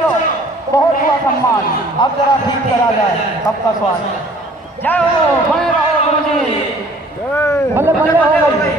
चलो बहुत हुआ सम्मान, अब जरा ठीक करा जाए सबका स्वागत। जय हो, बने रहो गुरु जी, बल्ले बल्ले हो भाई।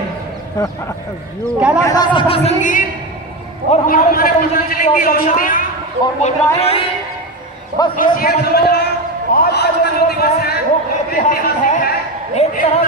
कैलाश का संगीत और हमारे पतंजलि की औषधियां और मुद्राएं, बस ये समझ लो आज का जो दिवस है वो ऐतिहासिक है। एक तरफ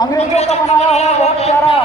अंग्रेजों का बनाया हुआ बहुत प्यारा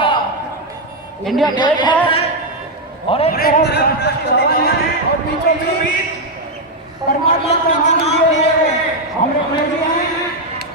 इंडिया गेट है और एक तरफ और बीचों बीच परमात्मा का नाम लिए हुए हम अंग्रेजी हैं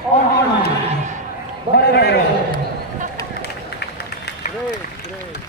और हम हैं। बड़े बड़े Great,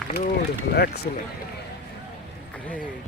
beautiful, excellent, great,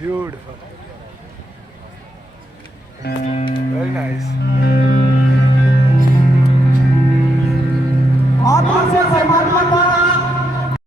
beautiful, very nice.